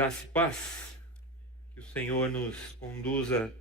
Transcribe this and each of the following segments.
Graça e paz, que o Senhor nos conduza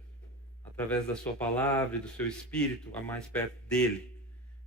através da sua palavra e do seu Espírito a mais perto dele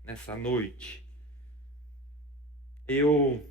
nessa noite. Eu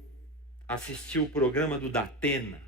assisti o programa do Datena.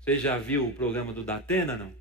Você já viu o programa do Datena, não?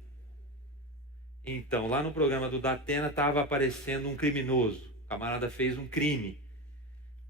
Então, lá no programa do Datena estava aparecendo um criminoso. O camarada fez um crime.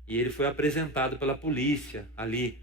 E ele foi apresentado pela polícia ali,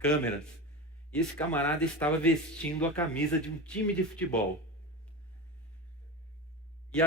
câmeras. E esse camarada estava vestindo a camisa de um time de futebol. E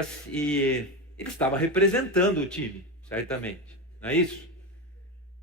ele estava representando o time, certamente. Não é isso?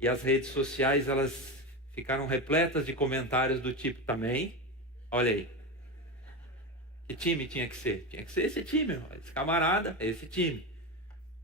E as redes sociais, elas ficaram repletas de comentários do tipo também. Olha aí. Que time tinha que ser? Tinha que ser esse time, esse camarada, esse time.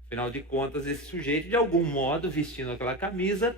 Afinal de contas, esse sujeito, de algum modo, vestindo aquela camisa,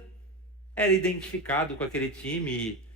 era identificado com aquele time e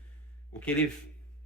o que ele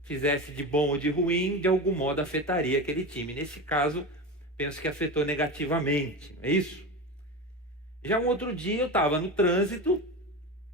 fizesse de bom ou de ruim, de algum modo afetaria aquele time. Nesse caso, penso que afetou negativamente, não é isso? Já um outro dia eu estava no trânsito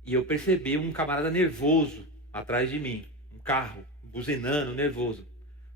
e eu percebi um camarada nervoso atrás de mim. Um carro, buzinando, nervoso.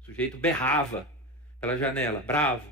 O sujeito berrava pela janela, bravo.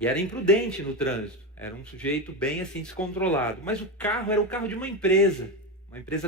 E era imprudente no trânsito. Era um sujeito bem assim descontrolado. Mas o carro era o carro de uma empresa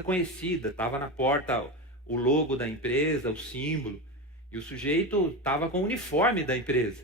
conhecida. Estava na porta o logo da empresa, o símbolo. E o sujeito estava com o uniforme da empresa.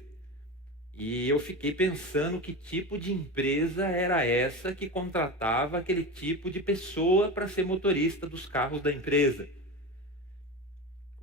E eu fiquei pensando que tipo de empresa era essa que contratava aquele tipo de pessoa para ser motorista dos carros da empresa.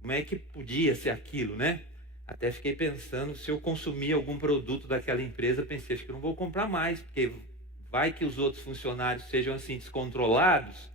Como é que podia ser aquilo, né? Até fiquei pensando, se eu consumir algum produto daquela empresa, pensei, acho que não vou comprar mais, porque vai que os outros funcionários sejam assim descontrolados,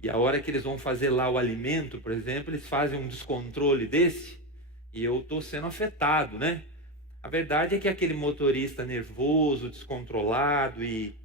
e a hora que eles vão fazer lá o alimento, por exemplo, eles fazem um descontrole desse, e eu estou sendo afetado, né? A verdade é que aquele motorista nervoso, descontrolado e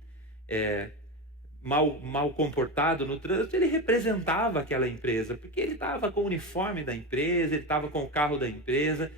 mal comportado no trânsito, ele representava aquela empresa, porque ele estava com o uniforme da empresa, ele estava com o carro da empresa.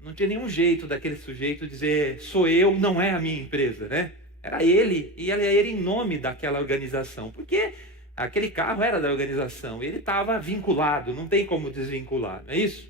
Não tinha nenhum jeito daquele sujeito dizer, sou eu, não é a minha empresa, né? Era ele, e ele era em nome daquela organização, porque aquele carro era da organização, ele estava vinculado, não tem como desvincular, não é isso?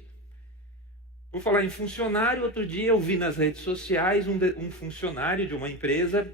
Por falar em funcionário, outro dia eu vi nas redes sociais um funcionário de uma empresa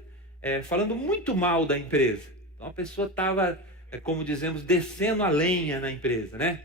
falando muito mal da empresa. Então a pessoa estava, como dizemos, descendo a lenha na empresa, né?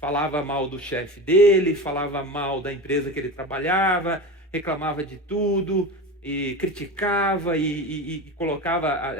Falava mal do chefe dele, falava mal da empresa que ele trabalhava, reclamava de tudo, e criticava e colocava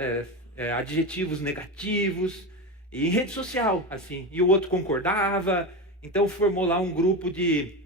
adjetivos negativos, e em rede social, assim. E o outro concordava, então formou lá um grupo de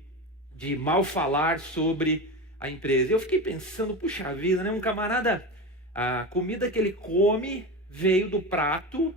mal falar sobre a empresa. Eu fiquei pensando, puxa vida, né? Um camarada, a comida que ele come veio do prato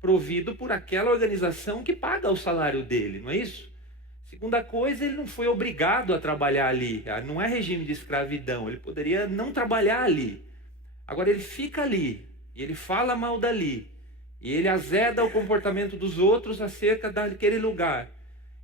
provido por aquela organização que paga o salário dele, não é isso? Segunda coisa, ele não foi obrigado a trabalhar ali. Não é regime de escravidão. Ele poderia não trabalhar ali. Agora ele fica ali, e ele fala mal dali, e ele azeda o comportamento dos outros acerca daquele lugar.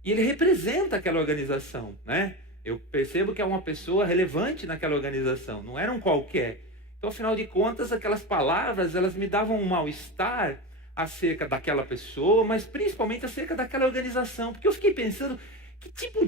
E ele representa aquela organização, né? Eu percebo que é uma pessoa relevante naquela organização, não era um qualquer. Então, afinal de contas, aquelas palavras, elas me davam um mal-estar acerca daquela pessoa, mas principalmente acerca daquela organização. Porque eu fiquei pensando, que tipo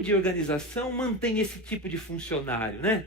de organização mantém esse tipo de funcionário, né?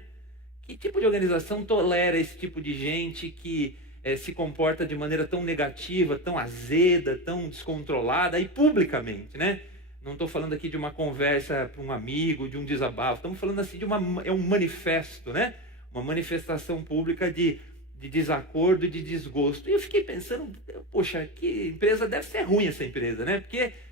Que tipo de organização tolera esse tipo de gente que se comporta de maneira tão negativa, tão azeda, tão descontrolada e publicamente, né? Não estou falando aqui de uma conversa para um amigo, de um desabafo, estamos falando assim de um manifesto, né? Uma manifestação pública de desacordo e de desgosto. E eu fiquei pensando, poxa, que empresa deve ser ruim essa empresa, né? Porque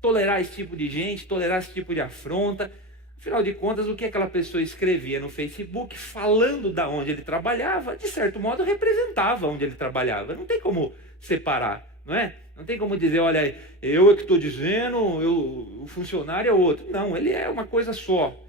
tolerar esse tipo de gente, tolerar esse tipo de afronta, afinal de contas, o que aquela pessoa escrevia no Facebook, falando da onde ele trabalhava, de certo modo representava onde ele trabalhava. Não tem como separar, não é? Não tem como dizer, olha, eu é que estou dizendo, o funcionário é outro. Não, ele é uma coisa só.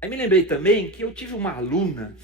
Aí me lembrei também que eu tive uma aluna,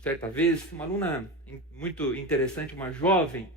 certa vez, uma aluna muito interessante, uma jovem,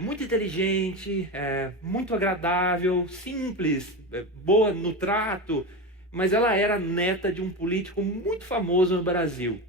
muito inteligente, muito agradável, simples, boa no trato, mas ela era neta de um político muito famoso no Brasil.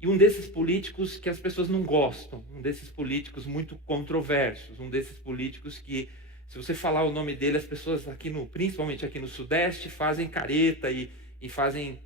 E um desses políticos que as pessoas não gostam, um desses políticos muito controversos, um desses políticos que Se você falar o nome dele, as pessoas principalmente aqui no Sudeste, fazem careta e fazem,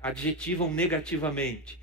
adjetivam negativamente.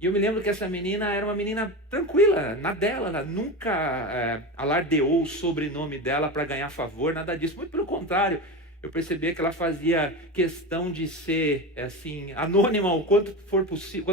E eu me lembro que essa menina era uma menina tranquila, na dela, ela nunca alardeou o sobrenome dela para ganhar favor, nada disso. Muito pelo contrário, eu percebia que ela fazia questão de ser assim, anônima o quanto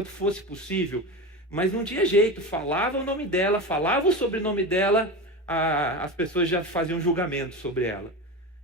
fosse possível, mas não tinha jeito, falava o nome dela, falava o sobrenome dela, as pessoas já faziam julgamento sobre ela.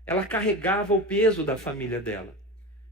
Ela carregava o peso da família dela,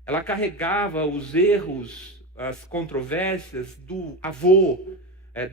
ela carregava os erros, as controvérsias do avô,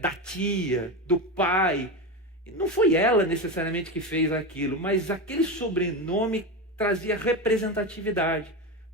da tia, do pai. Não foi ela necessariamente que fez aquilo, mas aquele sobrenome trazia representatividade,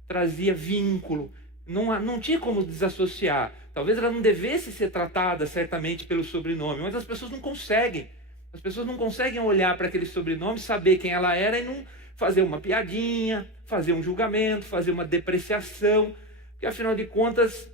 trazia vínculo, não tinha como desassociar. Talvez ela não devesse ser tratada certamente pelo sobrenome, mas as pessoas não conseguem. As pessoas não conseguem olhar para aquele sobrenome, saber quem ela era e não fazer uma piadinha, fazer um julgamento, fazer uma depreciação, porque afinal de contas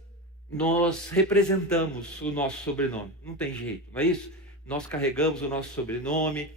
nós representamos o nosso sobrenome, não tem jeito, não é isso? Nós carregamos o nosso sobrenome,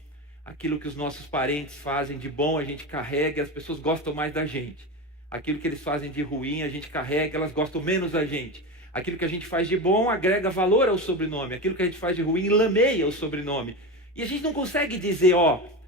aquilo que os nossos parentes fazem de bom a gente carrega e as pessoas gostam mais da gente. Aquilo que eles fazem de ruim a gente carrega, elas gostam menos da gente. Aquilo que a gente faz de bom agrega valor ao sobrenome, aquilo que a gente faz de ruim lameia o sobrenome. E a gente não consegue dizer,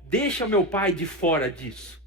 deixa meu pai de fora disso.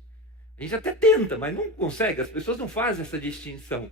A gente até tenta, mas não consegue, as pessoas não fazem essa distinção.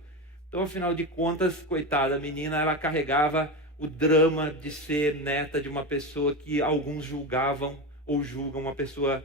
Então, afinal de contas, coitada, a menina, ela carregava o drama de ser neta de uma pessoa que alguns julgavam ou julgam uma pessoa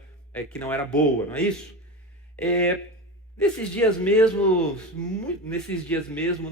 que não era boa, não é isso? Nesses dias mesmo,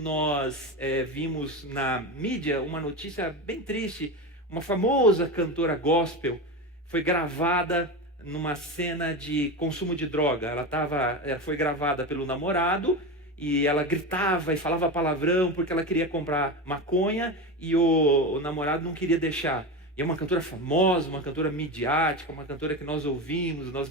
nós vimos na mídia uma notícia bem triste. Uma famosa cantora gospel foi gravada numa cena de consumo de droga. Ela foi gravada pelo namorado e ela gritava e falava palavrão porque ela queria comprar maconha e o namorado não queria deixar. E é uma cantora famosa, uma cantora midiática, uma cantora que nós ouvimos, nós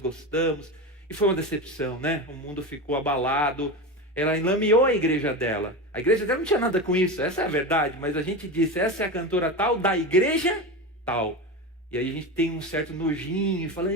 gostamos. E foi uma decepção, né? O mundo ficou abalado. Ela enlameou a igreja dela. A igreja dela não tinha nada com isso, essa é a verdade. Mas a gente disse, essa é a cantora tal da igreja tal. E aí a gente tem um certo nojinho e fala,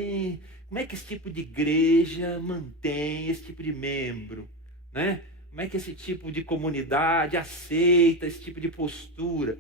como é que esse tipo de igreja mantém esse tipo de membro? Né? Como é que esse tipo de comunidade aceita esse tipo de postura?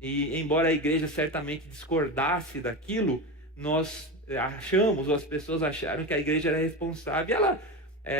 E embora a igreja certamente discordasse daquilo, nós achamos, ou as pessoas acharam que a igreja era responsável. E ela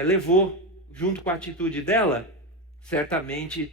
levou, junto com a atitude dela, certamente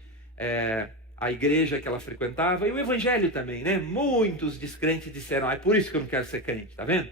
a igreja que ela frequentava e o evangelho também, né? Muitos descrentes disseram, é por isso que eu não quero ser crente, tá vendo?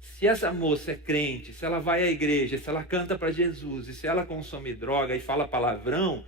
Se essa moça é crente, se ela vai à igreja, se ela canta para Jesus, e se ela consome droga e fala palavrão,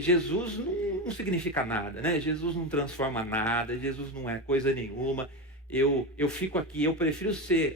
Jesus não significa nada, né? Jesus não transforma nada, Jesus não é coisa nenhuma. Eu fico aqui, eu prefiro ser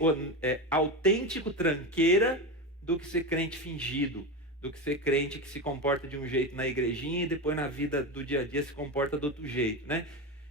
autêntico tranqueira do que ser crente fingido, do que ser crente que se comporta de um jeito na igrejinha e depois na vida do dia a dia se comporta do outro jeito, né?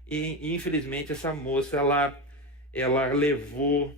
E infelizmente essa moça, ela levou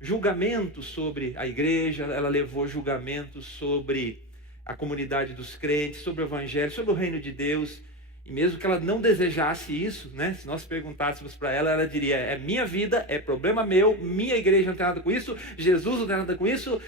julgamento sobre a igreja, ela levou julgamento sobre a comunidade dos crentes, sobre o evangelho, sobre o reino de Deus. E mesmo que ela não desejasse isso, né? Se nós perguntássemos para ela, ela diria, é minha vida, é problema meu, minha igreja não tem nada com isso, Jesus não tem nada com isso,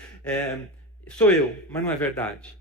sou eu, mas não é verdade.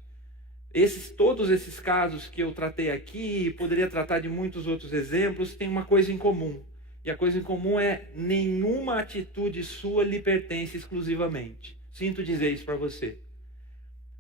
Todos esses casos que eu tratei aqui, poderia tratar de muitos outros exemplos, tem uma coisa em comum. E a coisa em comum é, nenhuma atitude sua lhe pertence exclusivamente. Sinto dizer isso para você.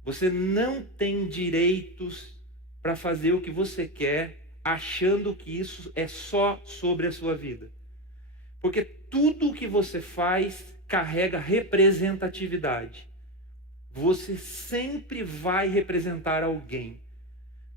Você não tem direitos para fazer o que você quer, achando que isso é só sobre a sua vida. Porque tudo o que você faz carrega representatividade. Você sempre vai representar alguém.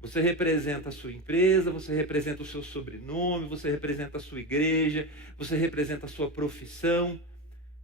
Você representa a sua empresa, você representa o seu sobrenome, você representa a sua igreja, você representa a sua profissão,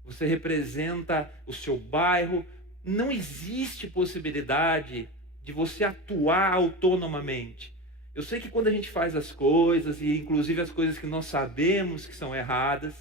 você representa o seu bairro. Não existe possibilidade de você atuar autonomamente. Eu sei que quando a gente faz as coisas, e inclusive as coisas que nós sabemos que são erradas,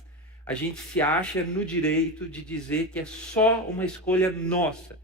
a gente se acha no direito de dizer que é só uma escolha nossa.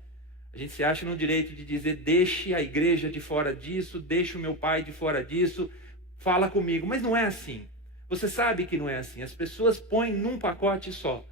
A gente se acha no direito de dizer, deixe a igreja de fora disso, deixe o meu pai de fora disso, fala comigo. Mas não é assim. Você sabe que não é assim. As pessoas põem num pacote só.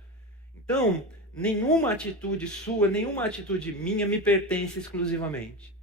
Então, nenhuma atitude sua, nenhuma atitude minha me pertence exclusivamente.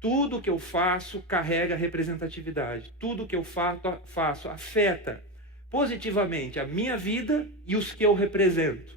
Tudo que eu faço carrega representatividade. Tudo que eu faço afeta positivamente a minha vida e os que eu represento.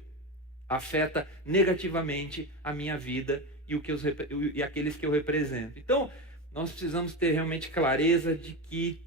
Afeta negativamente a minha vida e aqueles que eu represento. Então, nós precisamos ter realmente clareza de que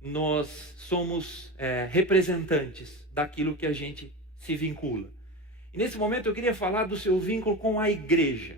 nós somos representantes daquilo que a gente se vincula. E nesse momento eu queria falar do seu vínculo com a igreja.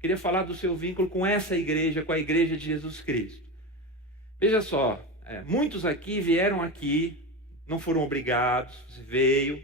Queria falar do seu vínculo com essa igreja, com a igreja de Jesus Cristo. Veja só, muitos aqui vieram aqui, não foram obrigados, você veio,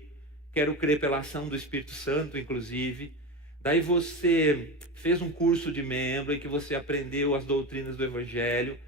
quero crer pela ação do Espírito Santo, inclusive. Daí você fez um curso de membro em que você aprendeu as doutrinas do Evangelho.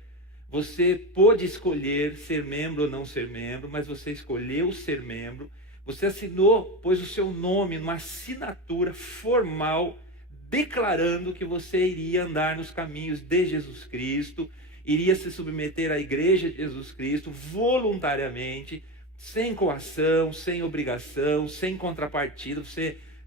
Você pôde escolher ser membro ou não ser membro, mas você escolheu ser membro. Você assinou, pôs o seu nome numa assinatura formal, declarando que você iria andar nos caminhos de Jesus Cristo, iria se submeter à igreja de Jesus Cristo voluntariamente, sem coação, sem obrigação, sem contrapartida.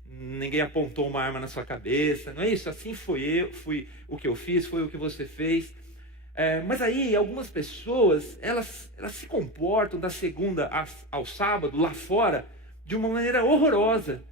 Ninguém apontou uma arma na sua cabeça, não é isso? Assim foi o que eu fiz, foi o que você fez. Mas aí algumas pessoas, elas se comportam da segunda ao sábado, lá fora, de uma maneira horrorosa,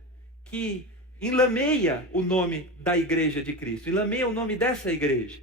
que enlameia o nome da igreja de Cristo, enlameia o nome dessa igreja.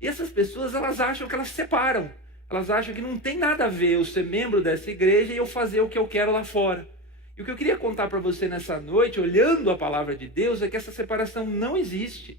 E essas pessoas, elas acham que elas se separam, elas acham que não tem nada a ver eu ser membro dessa igreja e eu fazer o que eu quero lá fora. E o que eu queria contar para você nessa noite, olhando a palavra de Deus, é que essa separação não existe.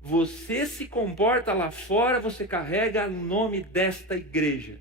Você se comporta lá fora, você carrega o nome desta igreja.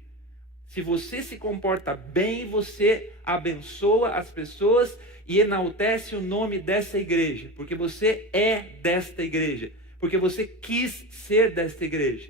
Se você se comporta bem, você abençoa as pessoas e enaltece o nome dessa igreja, porque você é desta igreja, porque você quis ser desta igreja.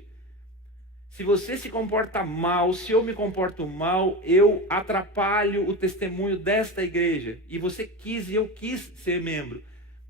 Se você se comporta mal, se eu me comporto mal, eu atrapalho o testemunho desta igreja. E você quis e eu quis ser membro.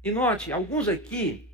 E note, alguns aqui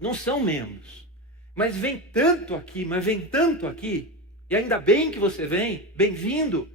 não são membros, mas vem tanto aqui, e ainda bem que você vem, bem-vindo,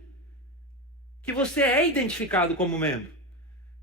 que você é identificado como membro.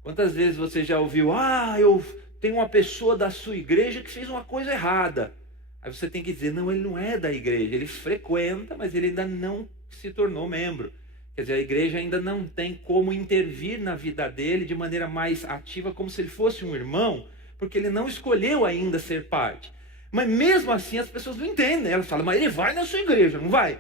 Quantas vezes você já ouviu, eu tenho uma pessoa da sua igreja que fez uma coisa errada. Aí você tem que dizer, não, ele não é da igreja, ele frequenta, mas ele ainda não se tornou membro. Quer dizer, a igreja ainda não tem como intervir na vida dele de maneira mais ativa, como se ele fosse um irmão, porque ele não escolheu ainda ser parte. Mas mesmo assim as pessoas não entendem. Elas falam, mas ele vai na sua igreja, não vai?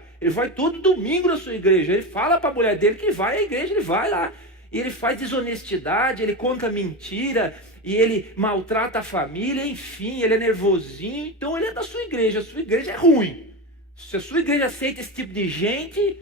Ele vai todo domingo na sua igreja. Ele fala para a mulher dele que vai à igreja, ele vai lá. E ele faz desonestidade, ele conta mentira, e ele maltrata a família, enfim, ele é nervosinho. Então ele é da sua igreja, a sua igreja é ruim. Se a sua igreja aceita esse tipo de gente,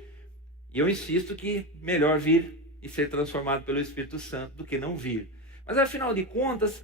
e eu insisto que melhor vir e ser transformado pelo Espírito Santo do que não vir. Mas afinal de contas,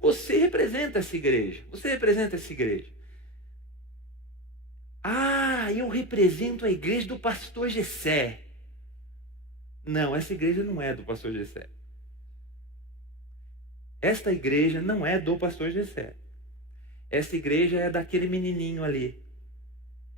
você representa essa igreja. Você representa essa igreja. Eu represento a igreja do pastor Gessé. Não, essa igreja não é do pastor Gessé. Esta igreja não é do pastor Gessé. Essa igreja é daquele menininho ali.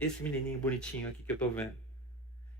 Esse menininho bonitinho aqui que eu estou vendo.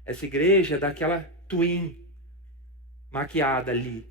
Essa igreja é daquela twin maquiada ali.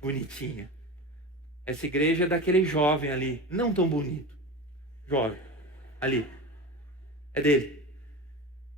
Bonitinha. Essa igreja é daquele jovem ali, não tão bonito. Jovem, ali. É dele.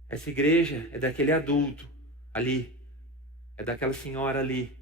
Essa igreja é daquele adulto, ali. É daquela senhora ali.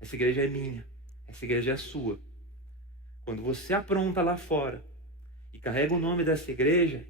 Essa igreja é minha. Essa igreja é sua. Quando você apronta lá fora e carrega o nome dessa igreja,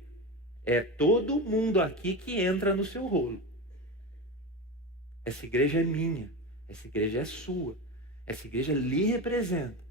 é todo mundo aqui que entra no seu rolo. Essa igreja é minha. Essa igreja é sua. Essa igreja lhe representa.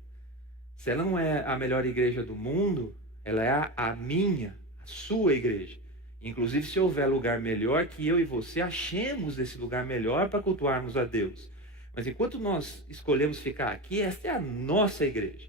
Se ela não é a melhor igreja do mundo, ela é a minha, a sua igreja. Inclusive, se houver lugar melhor, que eu e você achemos esse lugar melhor para cultuarmos a Deus. Mas enquanto nós escolhemos ficar aqui, esta é a nossa igreja.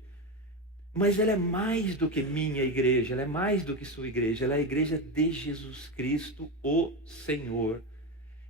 Mas ela é mais do que minha igreja, ela é mais do que sua igreja, ela é a igreja de Jesus Cristo, o Senhor.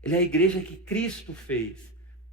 Ela é a igreja que Cristo fez.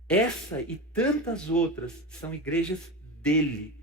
Essa e tantas outras são igrejas dele,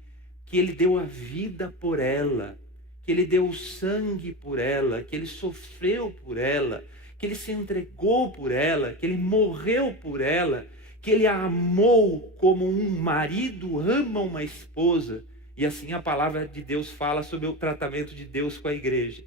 que ele deu a vida por ela, que ele deu o sangue por ela, que ele sofreu por ela, que ele se entregou por ela, que ele morreu por ela, que ele a amou como um marido ama uma esposa. E assim a palavra de Deus fala sobre o tratamento de Deus com a igreja.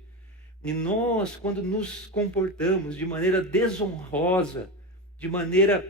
E nós, quando nos comportamos de maneira desonrosa, de maneira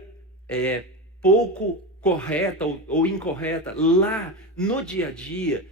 pouco correta ou incorreta, lá no dia a dia,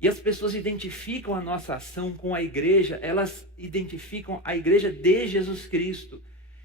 e as pessoas identificam a nossa ação com a igreja, elas identificam a igreja de Jesus Cristo.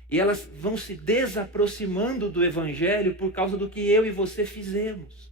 E elas vão se desaproximando do evangelho por causa do que eu e você fizemos.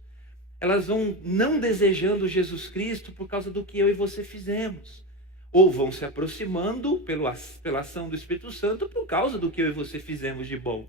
Elas vão não desejando Jesus Cristo por causa do que eu e você fizemos. Ou vão se aproximando pela ação do Espírito Santo por causa do que eu e você fizemos de bom.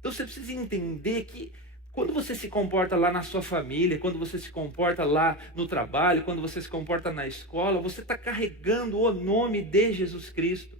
Então você precisa entender que quando você se comporta lá na sua família, quando você se comporta lá no trabalho, quando você se comporta na escola, você está carregando o nome de Jesus Cristo.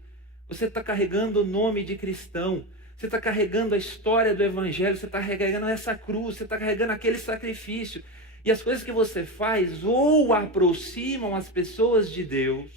Você está carregando o nome de cristão. Você está carregando a história do evangelho. Você está carregando essa cruz. Você está carregando aquele sacrifício. E as coisas que você faz ou aproximam as pessoas de Deus,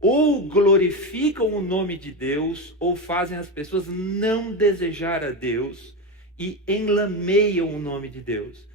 ou glorificam o nome de Deus, ou fazem as pessoas não desejar a Deus e enlameiam o nome de Deus.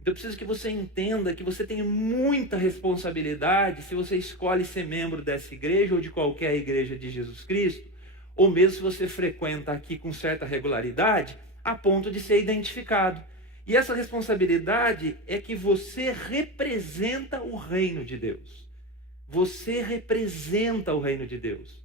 Então eu preciso que você entenda que você tem muita responsabilidade se você escolhe ser membro dessa igreja ou de qualquer igreja de Jesus Cristo, ou mesmo se você frequenta aqui com certa regularidade, a ponto de ser identificado. E essa responsabilidade é que você representa o reino de Deus. Você representa o reino de Deus.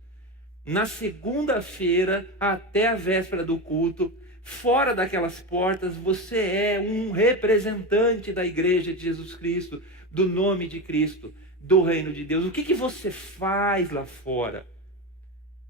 Na segunda-feira, até a véspera do culto, fora daquelas portas, você é um representante da igreja de Jesus Cristo, do nome de Cristo, do reino de Deus. O que você faz lá fora?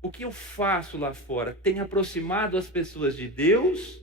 O que eu faço lá fora? Tem aproximado as pessoas de Deus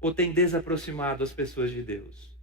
ou tem desaproximado as pessoas de Deus?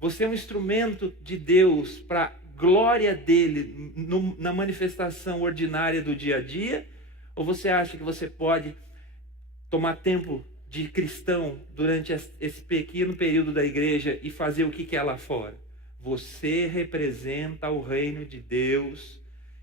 Você é um instrumento de Deus para glória dele na manifestação ordinária do dia a dia? Ou você acha que você pode tomar tempo de cristão durante esse pequeno período da igreja e fazer o que é lá fora? Você representa o reino de Deus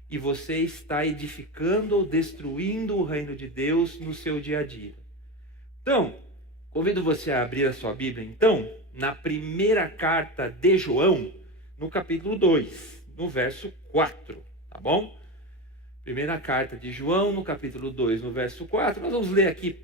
e você está edificando ou destruindo o reino de Deus no seu dia a dia. Então, convido você a abrir a sua Bíblia, então, na primeira carta de João, no capítulo 2, no verso 4, tá bom? Primeira carta de João, no capítulo 2, no verso 4. Nós vamos ler aqui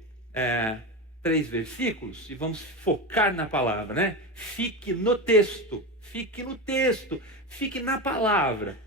3 versículos e vamos focar na palavra, né? Fique no texto, fique na palavra.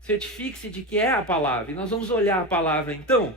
Certifique-se de que é a palavra. E nós vamos olhar a palavra, então,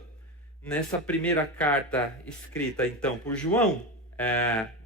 nessa primeira carta escrita, então, por João,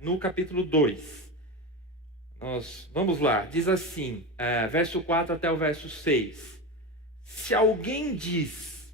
no capítulo 2. Vamos lá, diz assim, verso 4 até o verso 6. Se alguém diz,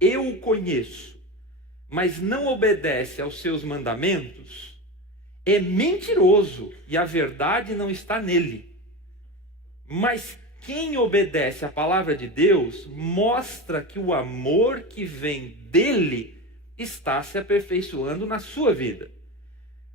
eu o conheço, mas não obedece aos seus mandamentos, é mentiroso e a verdade não está nele. Mas quem obedece à palavra de Deus mostra que o amor que vem dele está se aperfeiçoando na sua vida.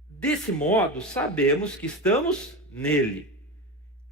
Desse modo, sabemos que estamos nele.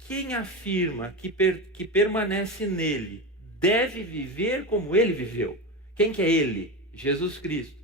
Quem afirma que permanece nele deve viver como ele viveu. Quem que é ele? Jesus Cristo,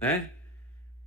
né?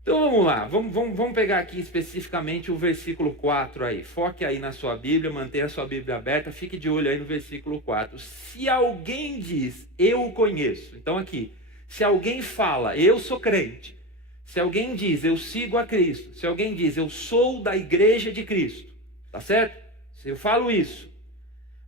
Então vamos lá, vamos pegar aqui especificamente o versículo 4 aí. Foque aí na sua Bíblia, mantenha a sua Bíblia aberta, fique de olho aí no versículo 4. Se alguém diz, eu o conheço. Então aqui, se alguém fala, eu sou crente. Se alguém diz, eu sigo a Cristo. Se alguém diz, eu sou da igreja de Cristo. Tá certo? Se eu falo isso,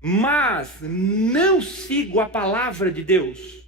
mas não sigo a palavra de Deus,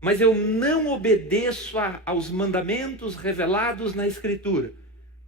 mas eu não obedeço aos mandamentos revelados na Escritura.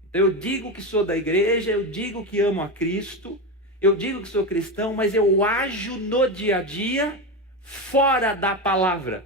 Então eu digo que sou da igreja, eu digo que amo a Cristo, eu digo que sou cristão, mas eu ajo no dia a dia fora da palavra.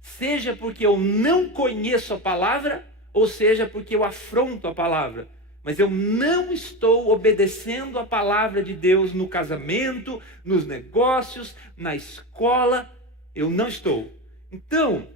Seja porque eu não conheço a palavra, ou seja porque eu afronto a palavra. Mas eu não estou obedecendo a palavra de Deus no casamento, nos negócios, na escola. Eu não estou. Então,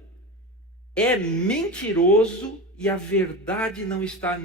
é mentiroso e a verdade não está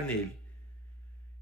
nele.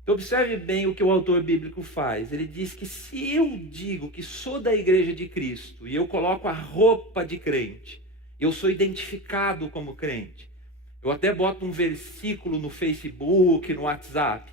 Então, observe bem o que o autor bíblico faz. Ele diz que se eu digo que sou da igreja de Cristo e eu coloco a roupa de crente, eu sou identificado como crente, Eu até boto um versículo no Facebook, no WhatsApp.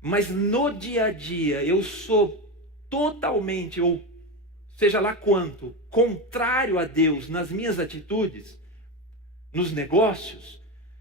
Mas no dia a dia eu sou totalmente, ou seja lá quanto, contrário a Deus nas minhas atitudes, nos negócios,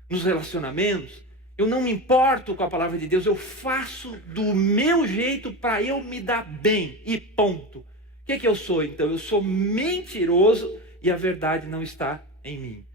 nos relacionamentos. Eu não me importo com a palavra de Deus, eu faço do meu jeito para eu me dar bem e ponto. O que eu sou então? Eu sou mentiroso e a verdade não está em mim.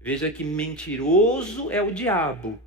Veja que mentiroso é o diabo.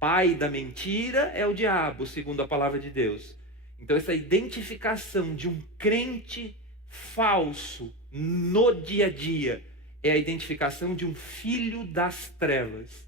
Pai da mentira é o diabo, segundo a palavra de Deus. Então essa identificação de um crente falso no dia a dia é a identificação de um filho das trevas.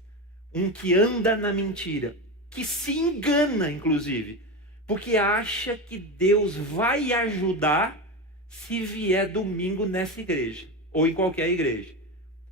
Um que anda na mentira, que se engana inclusive, porque acha que Deus vai ajudar se vier domingo nessa igreja, ou em qualquer igreja.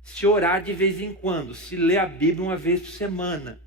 Se orar de vez em quando, se ler a Bíblia uma vez por semana,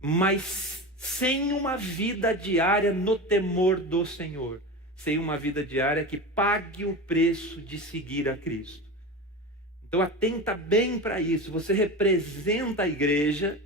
mas sem uma vida diária no temor do Senhor, sem uma vida diária que pague o preço de seguir a Cristo. Então atenta bem para isso. Você representa a igreja,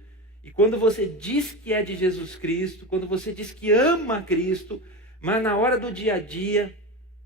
e quando você diz que é de Jesus Cristo, quando você diz que ama a Cristo, mas na hora do dia a dia,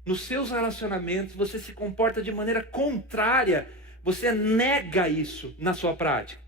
nos seus relacionamentos, você se comporta de maneira contrária, você nega isso na sua prática.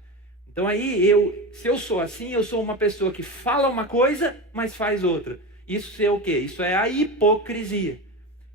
Então aí, se eu sou assim, eu sou uma pessoa que fala uma coisa, mas faz outra. Isso é o quê? Isso é a hipocrisia.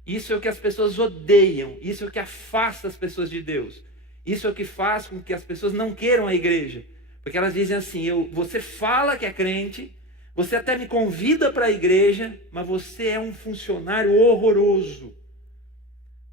Isso é o que as pessoas odeiam. Isso é o que afasta as pessoas de Deus. Isso é o que faz com que as pessoas não queiram a igreja. Porque elas dizem assim, você fala que é crente, você até me convida para a igreja, mas você é um funcionário horroroso.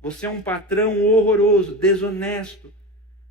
Você é um patrão horroroso, desonesto.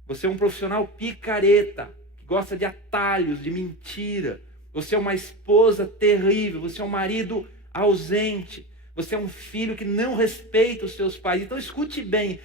Você é um profissional picareta, que gosta de atalhos, de mentira. Você é uma esposa terrível, você é um marido ausente. Você é um filho que não respeita os seus pais. Então escute bem,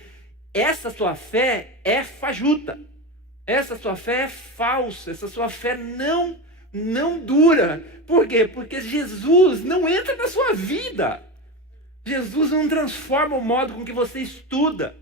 essa sua fé é fajuta. Essa sua fé é falsa. Essa sua fé não dura. Por quê? Porque Jesus não entra na sua vida. Jesus não transforma o modo com que você estuda.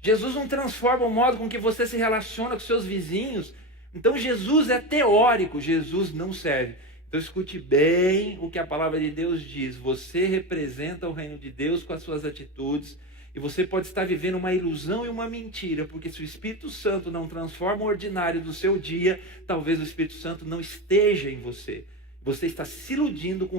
Jesus não transforma o modo com que você se relaciona com seus vizinhos. Então Jesus é teórico, Jesus não serve. Então escute bem o que a palavra de Deus diz. Você representa o reino de Deus com as suas atitudes. E você pode estar vivendo uma ilusão e uma mentira. Porque se o Espírito Santo não transforma o ordinário do seu dia, talvez o Espírito Santo não esteja em você. Você está se iludindo com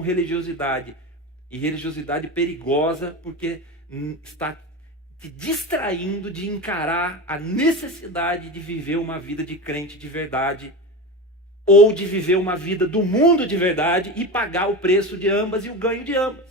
religiosidade. E religiosidade perigosa, porque está te distraindo de encarar a necessidade de viver uma vida de crente de verdade, ou de viver uma vida do mundo de verdade e pagar o preço de ambas e o ganho de ambas.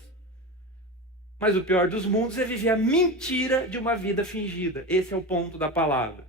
Mas o pior dos mundos é viver a mentira de uma vida fingida. Esse é o ponto da palavra.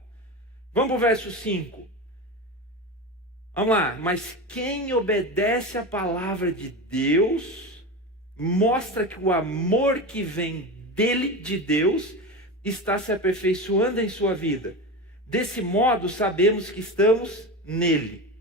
Vamos para o verso 5. Vamos lá. Mas quem obedece à palavra de Deus mostra que o amor que vem dele, de Deus, está se aperfeiçoando em sua vida. Desse modo, sabemos que estamos nele.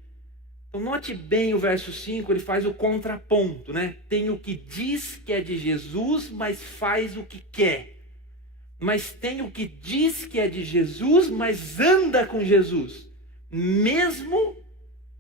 Então, note bem o verso 5, ele faz o contraponto, né? Tem o que diz que é de Jesus, mas faz o que quer. Mas tem o que diz que é de Jesus, mas anda com Jesus. Mesmo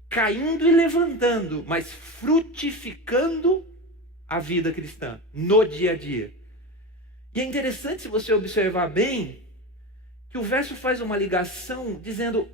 caindo e levantando, mas frutificando a vida cristã, no dia a dia. E é interessante, se você observar bem, que o verso faz uma ligação dizendo,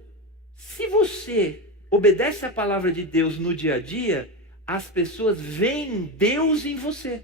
se você obedece a palavra de Deus no dia a dia, as pessoas veem Deus em você.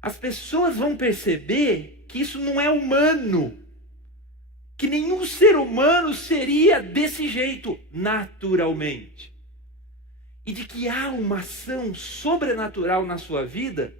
As pessoas vão perceber que isso não é humano, que nenhum ser humano seria desse jeito naturalmente. E de que há uma ação sobrenatural na sua vida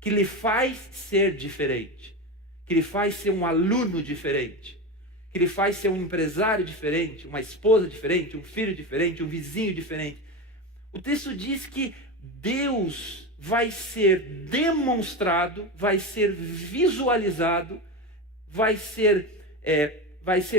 que lhe faz ser diferente, que lhe faz ser um aluno diferente, que lhe faz ser um empresário diferente, uma esposa diferente, um filho diferente, um vizinho diferente. O texto diz que Deus vai ser demonstrado, vai ser visualizado, vai ser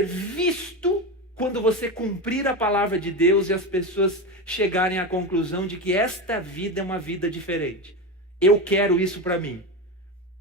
visto quando você cumprir a palavra de Deus e as pessoas chegarem à conclusão de que esta vida é uma vida diferente. Eu quero isso para mim.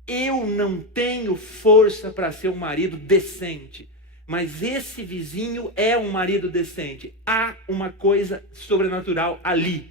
Eu não tenho força para ser um marido decente. mas esse vizinho é um marido decente. Há uma coisa sobrenatural ali.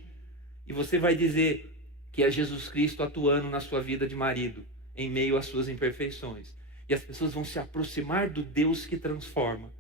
E você vai dizer que é Jesus Cristo atuando na sua vida de marido, em meio às suas imperfeições. E as pessoas vão se aproximar do Deus que transforma.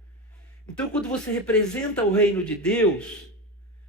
Então, quando você representa o reino de Deus,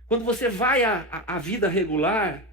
quando você vai à vida regular,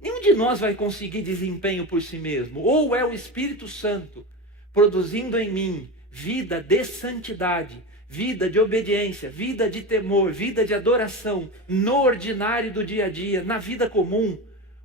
nenhum de nós vai conseguir desempenho por si mesmo. Ou é o Espírito Santo produzindo em mim vida de santidade, vida de obediência, vida de temor, vida de adoração, no ordinário do dia a dia, na vida comum,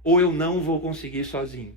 ou eu não vou conseguir sozinho.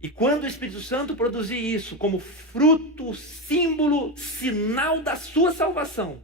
E quando o Espírito Santo produzir isso como fruto, símbolo, sinal da sua salvação,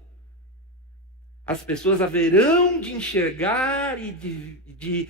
as pessoas haverão de enxergar e de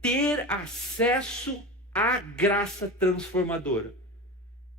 ter acesso à graça transformadora.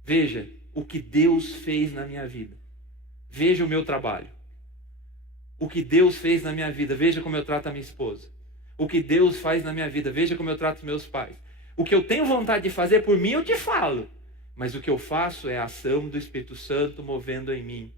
Veja o que Deus fez na minha vida. Veja o meu trabalho. O que Deus fez na minha vida. Veja como eu trato a minha esposa. O que Deus faz na minha vida. Veja como eu trato os meus pais. O que eu tenho vontade de fazer por mim, eu te falo. Mas o que eu faço é a ação do Espírito Santo movendo em mim.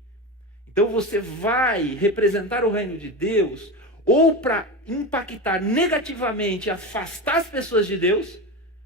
Então você vai representar o reino de Deus ou para impactar negativamente, afastar as pessoas de Deus,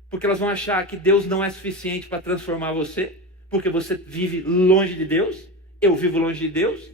porque elas vão achar que Deus não é suficiente para transformar você, porque você vive longe de Deus, eu vivo longe de Deus.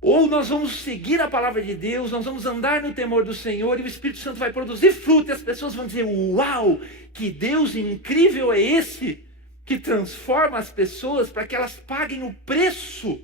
Ou nós vamos seguir a palavra de Deus, nós vamos andar no temor do Senhor e o Espírito Santo vai produzir fruto e as pessoas vão dizer: uau, que Deus incrível é esse que transforma as pessoas para que elas paguem o preço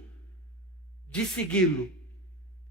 de segui-lo.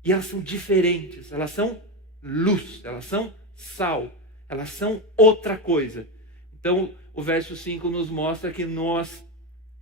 E elas são diferentes, elas são luz, elas são sal, elas são outra coisa. Então, o verso 5 nos mostra que nós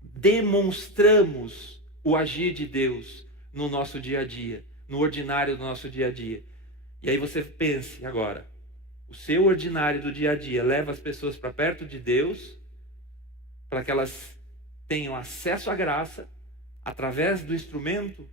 demonstramos o agir de Deus no nosso dia a dia, no ordinário do nosso dia a dia. E aí você pense agora, o seu ordinário do dia a dia leva as pessoas para perto de Deus, para que elas tenham acesso à graça, através do instrumento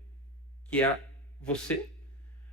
que é você,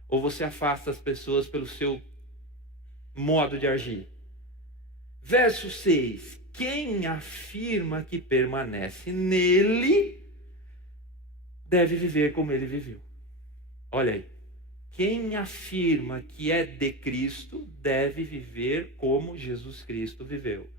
ou você afasta as pessoas pelo seu modo de agir? Verso 6. Quem afirma que permanece nele, deve viver como ele viveu. Olha aí. Quem afirma que é de Cristo, deve viver como Jesus Cristo viveu.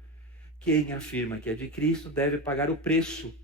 Quem afirma que é de Cristo, deve pagar o preço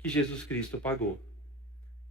que Jesus Cristo pagou.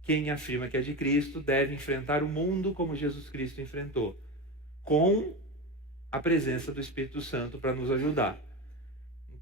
Quem afirma que é de Cristo, deve enfrentar o mundo como Jesus Cristo enfrentou, com a presença do Espírito Santo para nos ajudar.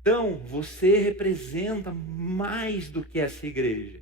Então, você representa mais do que essa igreja.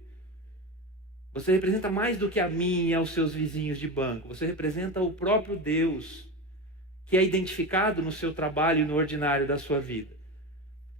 Você representa mais do que a mim e aos seus vizinhos de banco. Você representa o próprio Deus, que é identificado no seu trabalho e no ordinário da sua vida.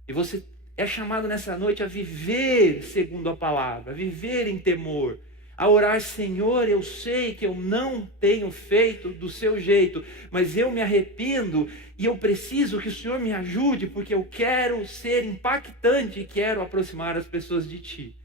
E você é chamado nessa noite a viver segundo a palavra, a viver em temor, a orar: Senhor, eu sei que eu não tenho feito do seu jeito, mas eu me arrependo e eu preciso que o Senhor me ajude, porque eu quero ser impactante e quero aproximar as pessoas de Ti,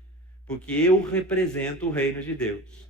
porque eu represento o reino de Deus.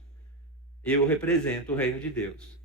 Eu represento o reino de Deus.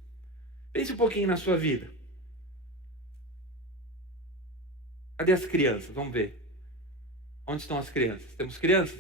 Pense um pouquinho na sua vida. Cadê as crianças? Vamos ver. Onde estão as crianças? Temos crianças?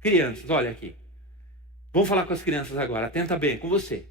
Crianças, olha aqui. Vamos falar com as crianças agora. Atenta bem, com você.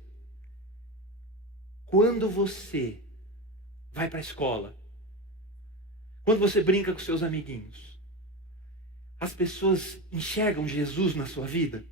Quando você vai para a escola, quando você brinca com seus amiguinhos, as pessoas enxergam Jesus na sua vida?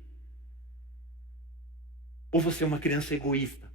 Ou você é uma criança egoísta,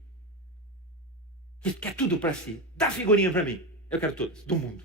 que quer tudo para si? Dá figurinha para mim, eu quero todas, do mundo.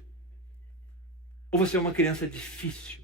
Ou você é uma criança difícil?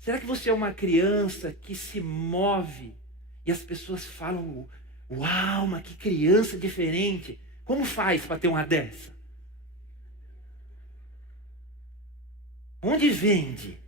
Será que você é uma criança que se move e as pessoas falam: uau, mas que criança diferente, como faz para ter uma dessa? Onde vende?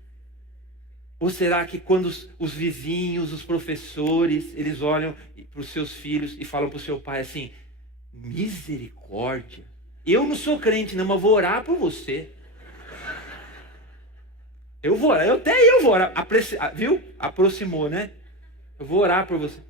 Ou será que quando os vizinhos, os professores, eles olham para os seus filhos e falam para o seu pai assim: misericórdia, eu não sou crente não, mas vou orar por você. Eu vou orar, viu? Aproximou, né? Eu vou orar por você.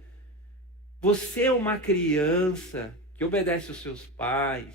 Você é uma criança que obedece aos seus pais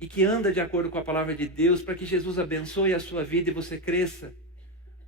e que anda de acordo com a palavra de Deus para que Jesus abençoe a sua vida e você cresça?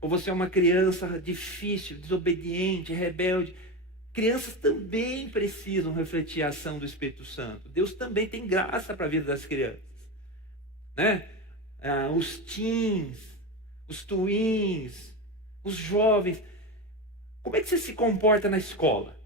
ou você é uma criança difícil, desobediente, rebelde. Crianças também precisam refletir a ação do Espírito Santo. Deus também tem graça para a vida das crianças, né? Os teens, os tweens, os jovens. Como é que você se comporta na escola?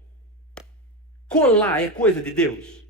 Colar é coisa de Deus?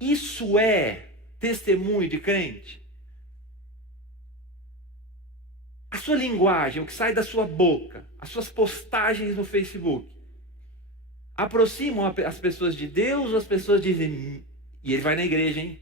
Isso é testemunho de crente? A sua linguagem, o que sai da sua boca, as suas postagens no Facebook, aproximam as pessoas de Deus, ou as pessoas dizem, e ele vai na igreja, hein?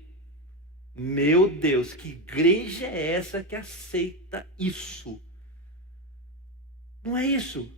Meu Deus, que igreja é essa que aceita isso? Não é isso.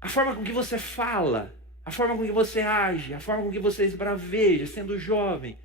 A forma com que você fala, a forma com que você age, a forma com que você esbraveja, sendo jovem,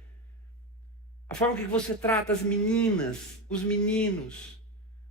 a forma com que você trata as meninas, os meninos,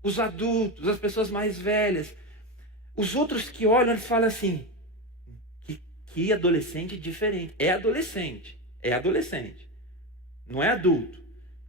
os adultos, as pessoas mais velhas. Os outros que olham, eles falam assim, que adolescente diferente. É adolescente. Não é adulto.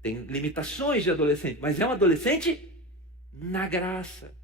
Tem limitações de adolescente, mas é um adolescente na graça.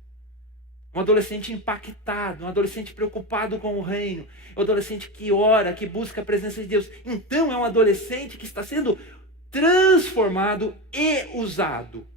Um adolescente impactado, um adolescente preocupado com o reino. É um adolescente que ora, que busca a presença de Deus. Então é um adolescente que está sendo transformado e usado.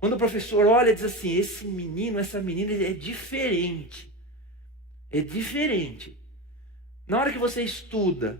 Quando o professor olha e diz assim, esse menino, essa menina é diferente. É diferente. Na hora que você estuda,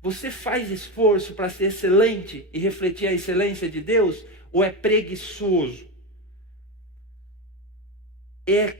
você faz esforço para ser excelente e refletir a excelência de Deus? Ou é preguiçoso? É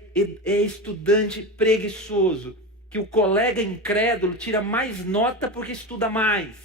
estudante preguiçoso, que o colega incrédulo tira mais nota porque estuda mais.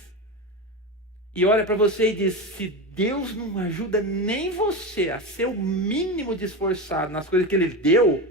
E olha para você e diz, se Deus não ajuda nem você a ser o mínimo de esforçado nas coisas que Ele deu,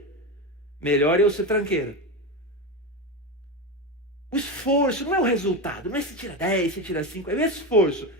melhor eu ser tranqueira. O esforço não é o resultado, não é se tira 10, se tira 5, é o esforço.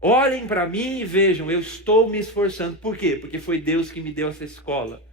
Olhem para mim e vejam, eu estou me esforçando. Por quê? Porque foi Deus que me deu essa escola.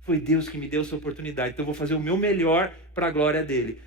Foi Deus que me deu essa oportunidade. Então eu vou fazer o meu melhor para a glória dele.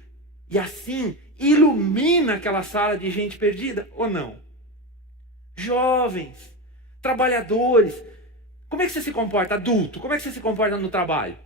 E assim, ilumina aquela sala de gente perdida ou não? Jovens, trabalhadores. Como é que você se comporta? Adulto, como é que você se comporta no trabalho?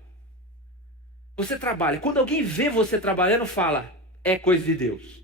Você trabalha. Quando alguém vê você trabalhando, fala, é coisa de Deus.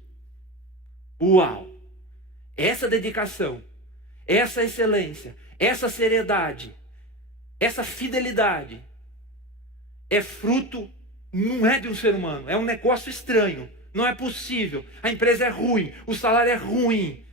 Uau! Essa dedicação, essa excelência, essa seriedade, essa fidelidade é fruto, não é de um ser humano, é um negócio estranho, não é possível. A empresa é ruim, o salário é ruim,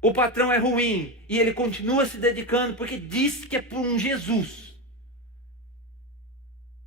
o patrão é ruim, e ele continua se dedicando porque diz que é por um Jesus.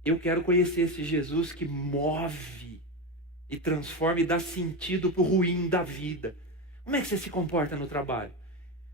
Eu quero conhecer esse Jesus que move e transforma e dá sentido para o ruim da vida. Como é que você se comporta no trabalho?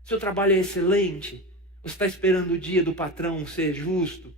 Seu trabalho é excelente? Você está esperando o dia do patrão ser justo?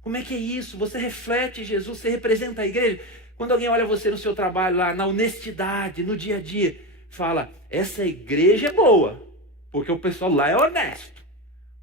Como é que é isso? Você reflete Jesus, você representa a igreja. Quando alguém olha você no seu trabalho lá, na honestidade, no dia a dia, fala, essa igreja é boa, porque o pessoal lá é honesto.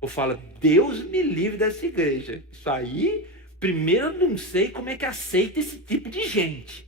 Ou fala, Deus me livre dessa igreja. Isso aí, primeiro eu não sei como é que aceita esse tipo de gente.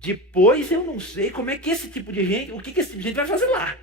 Depois eu não sei como é que esse tipo de gente, o que esse tipo de gente vai fazer lá.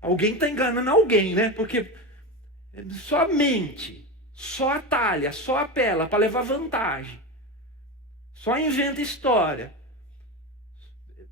Alguém está enganando alguém, né? Porque só mente, só atalha, só apela para levar vantagem. Só inventa história.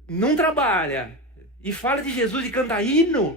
Não trabalha. E fala de Jesus e canta hino?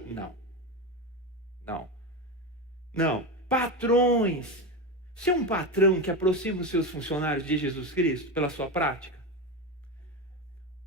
Não. Patrões. Você é um patrão que aproxima os seus funcionários de Jesus Cristo pela sua prática?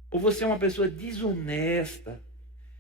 Ou você é uma pessoa desonesta,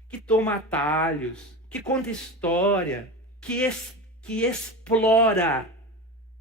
que toma atalhos, que conta história, que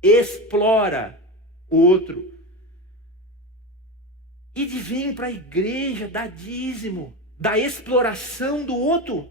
explora o outro. E vem para a igreja dar dízimo, da exploração do outro,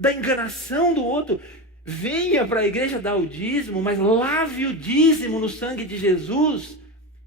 da enganação do outro. Venha para a igreja dar o dízimo, mas lave o dízimo no sangue de Jesus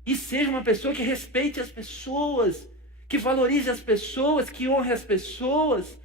e seja uma pessoa que respeite as pessoas, que valorize as pessoas, que honre as pessoas,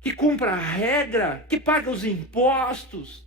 que cumpra a regra, que pague os impostos,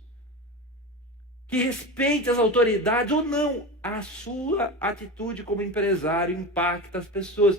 que respeite as autoridades ou não. A sua atitude como empresário impacta as pessoas.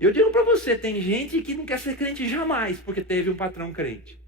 Eu digo para você, tem gente que não quer ser crente jamais, porque teve um patrão crente.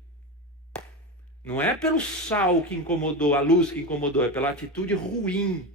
Não é pelo sal que incomodou, a luz que incomodou, é pela atitude ruim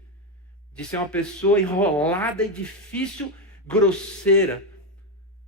de ser uma pessoa enrolada e difícil, grosseira,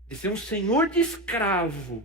de ser um senhor de escravo,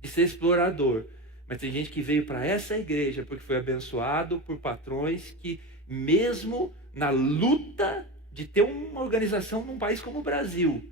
de ser explorador. Mas tem gente que veio para essa igreja porque foi abençoado por patrões que, mesmo na luta de ter uma organização num país como o Brasil,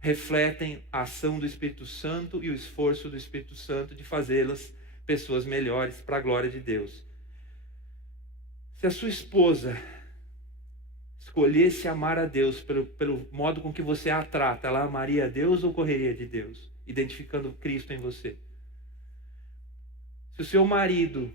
refletem a ação do Espírito Santo e o esforço do Espírito Santo de fazê-las pessoas melhores para a glória de Deus. Se a sua esposa escolhesse amar a Deus pelo modo com que você a trata, ela amaria a Deus ou correria de Deus, identificando Cristo em você? Se o seu marido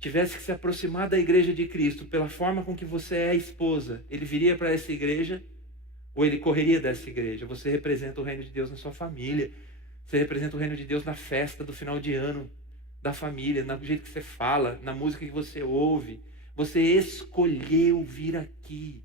tivesse que se aproximar da igreja de Cristo pela forma com que você é esposa, ele viria para essa igreja ou ele correria dessa igreja? Você representa o reino de Deus na sua família. Você representa o reino de Deus na festa do final de ano da família, no jeito que você fala, na música que você ouve. Você escolheu vir aqui.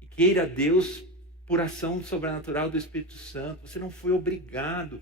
E queira Deus por ação sobrenatural do Espírito Santo. Você não foi obrigado.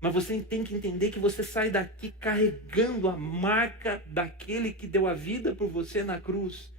Mas você tem que entender que você sai daqui carregando a marca daquele que deu a vida por você na cruz.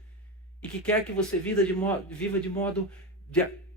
E que quer que você viva de modo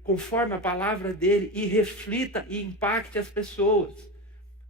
conforme a palavra dele e reflita e impacte as pessoas.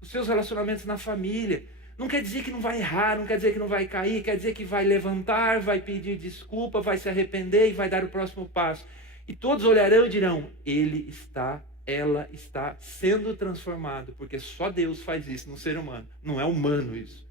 Os seus relacionamentos na família. Não quer dizer que não vai errar, não quer dizer que não vai cair, quer dizer que vai levantar, vai pedir desculpa, vai se arrepender e vai dar o próximo passo. E todos olharão e dirão, ela está sendo transformado, porque só Deus faz isso no ser humano, não é humano isso.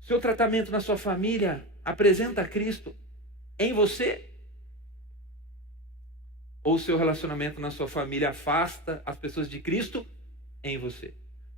Seu tratamento na sua família apresenta Cristo em você? Ou seu relacionamento na sua família afasta as pessoas de Cristo em você,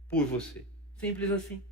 por você? Simples assim.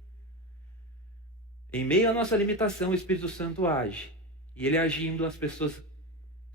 Em meio à nossa limitação, o Espírito Santo age. E ele agindo, as pessoas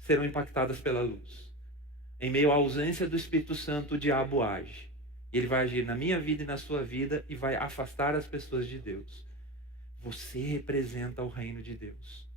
serão impactadas pela luz. Em meio à ausência do Espírito Santo, o diabo age. Ele vai agir na minha vida e na sua vida e vai afastar as pessoas de Deus. Você representa o reino de Deus.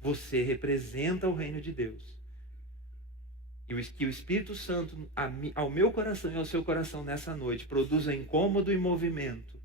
Você representa o reino de Deus. E que o Espírito Santo, ao meu coração e ao seu coração nessa noite, produza incômodo e movimento,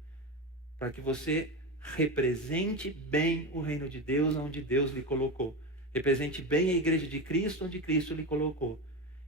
para que você represente bem o reino de Deus onde Deus lhe colocou. Represente bem a igreja de Cristo onde Cristo lhe colocou.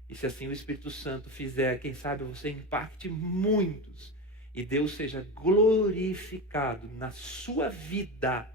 E se assim o Espírito Santo fizer, quem sabe você impacte muitos. E Deus seja glorificado na sua vida.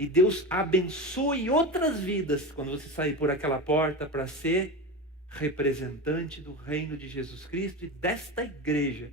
E Deus abençoe outras vidas quando você sair por aquela porta para ser representante do reino de Jesus Cristo e desta igreja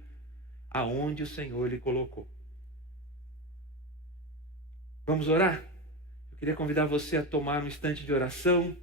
aonde o Senhor lhe colocou. Vamos orar? Eu queria convidar você a tomar um instante de oração,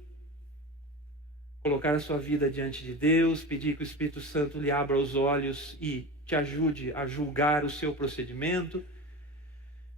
colocar a sua vida diante de Deus, pedir que o Espírito Santo lhe abra os olhos e te ajude a julgar o seu procedimento.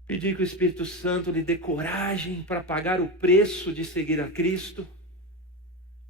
Pedir que o Espírito Santo lhe dê coragem para pagar o preço de seguir a Cristo.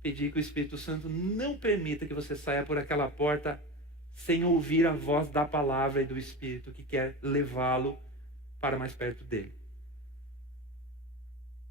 Pedir que o Espírito Santo não permita que você saia por aquela porta sem ouvir a voz da palavra e do Espírito que quer levá-lo para mais perto dele.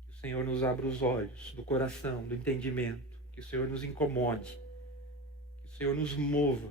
Que o Senhor nos abra os olhos do coração, do entendimento. Que o Senhor nos incomode. Que o Senhor nos mova.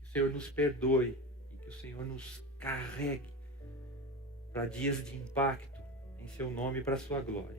Que o Senhor nos perdoe. E que o Senhor nos carregue para dias de impacto em seu nome e para a sua glória.